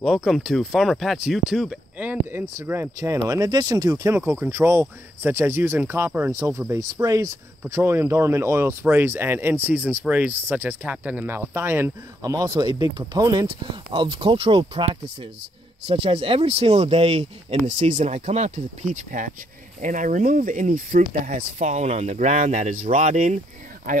Welcome to Farmer Pat's YouTube and Instagram channel. In addition to chemical control, such as using copper and sulfur-based sprays, petroleum dormant oil sprays, and in-season sprays such as Captain and Malathion, I'm also a big proponent of cultural practices, such as every single day in the season I come out to the peach patch and I remove any fruit that has fallen on the ground that is rotting. I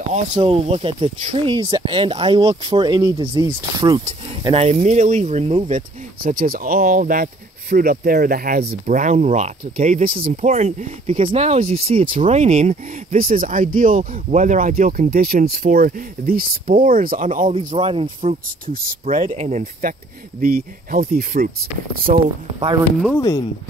also look at the trees and I look for any diseased fruit and I immediately remove it, such as all that fruit up there that has brown rot. Okay, this is important because now as you see it's raining. This is ideal weather, ideal conditions for these spores on all these rotting fruits to spread and infect the healthy fruits. So by removing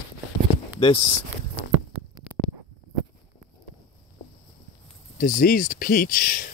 this diseased peach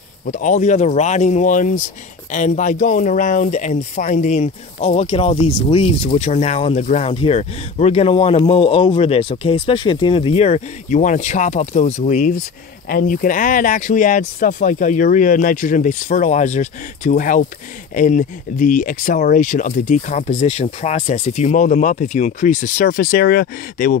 with all the other rotting ones, and by going around and finding, oh, look at all these leaves which are now on the ground here. We're going to want to mow over this, okay? Especially at the end of the year, you want to chop up those leaves. And you can actually add stuff like urea, nitrogen-based fertilizers to help in the acceleration of the decomposition process. If you mow them up, if you increase the surface area, they will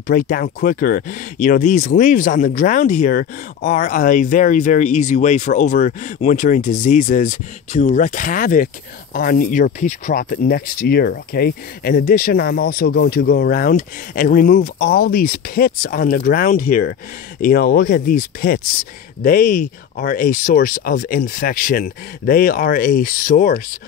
break down quicker. You know, these leaves on the ground here are a very, very easy way for overwintering diseases to wreak havoc on your peach crop next year, okay? In addition, I'm also going to go around and remove all these pits on the ground here. You know, look at these pits. They are a source of infection. They are a source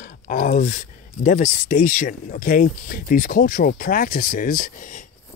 of devastation, okay? These cultural practices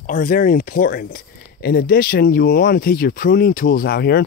are very important. In addition, you will want to take your pruning tools out here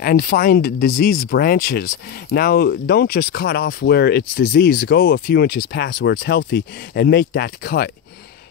and find diseased branches. Now, don't just cut off where it's diseased. Go a few inches past where it's healthy and make that cut.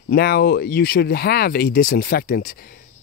Now, you should have a disinfectant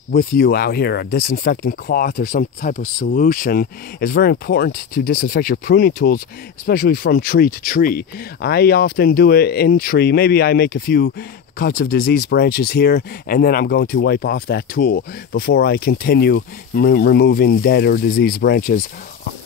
with you out here, a disinfectant cloth or some type of solution. It's very important to disinfect your pruning tools, especially from tree to tree. I often do it in tree. Maybe I make a few cuts of diseased branches here, and then I'm going to wipe off that tool before I continue removing dead or diseased branches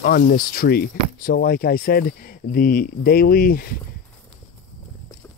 on this tree. So like I said, the daily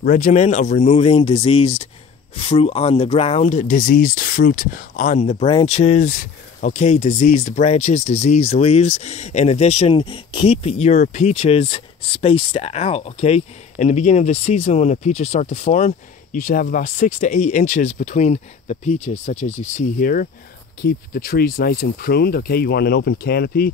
regimen of removing diseased fruit on the ground, diseased fruit on the branches, okay, diseased branches, diseased leaves. In addition, keep your peaches spaced out, okay? In the beginning of the season, when the peaches start to form, you should have about 6 to 8 inches between the peaches, such as you see here. Keep the trees nice and pruned, okay? You want an open canopy.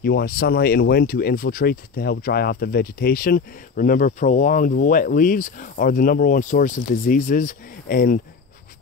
You want sunlight and wind to infiltrate to help dry off the vegetation. Remember, prolonged wet leaves are the #1 source of diseases and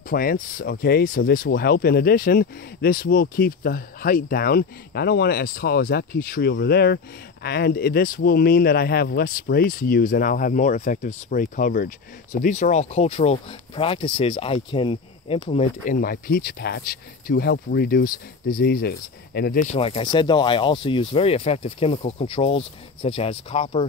plants, okay? So this will help. In addition, this will keep the height down. I don't want it as tall as that peach tree over there. And this will mean that I have less sprays to use and I'll have more effective spray coverage. So these are all cultural practices I can implement in my peach patch to help reduce diseases. In addition, like I said though, I also use very effective chemical controls such as copper,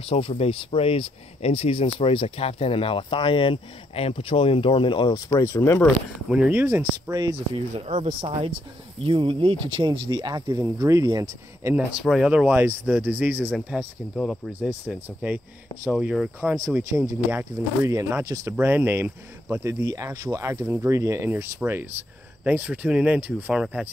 sulfur-based sprays, in-season sprays like Captain and Malathion, and petroleum dormant oil sprays. Remember, when you're using sprays, if you're using herbicides, you need to change the active ingredient in that spray. Otherwise, the diseases and pests can build up resistance, okay? So you're constantly changing the active ingredient, not just the brand name, but the actual active ingredient in your sprays. Thanks for tuning in to Farmer Pat's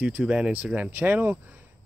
YouTube and Instagram channel.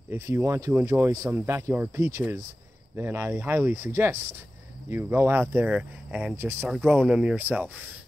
If you want to enjoy some backyard peaches, then I highly suggest you go out there and just start growing them yourself.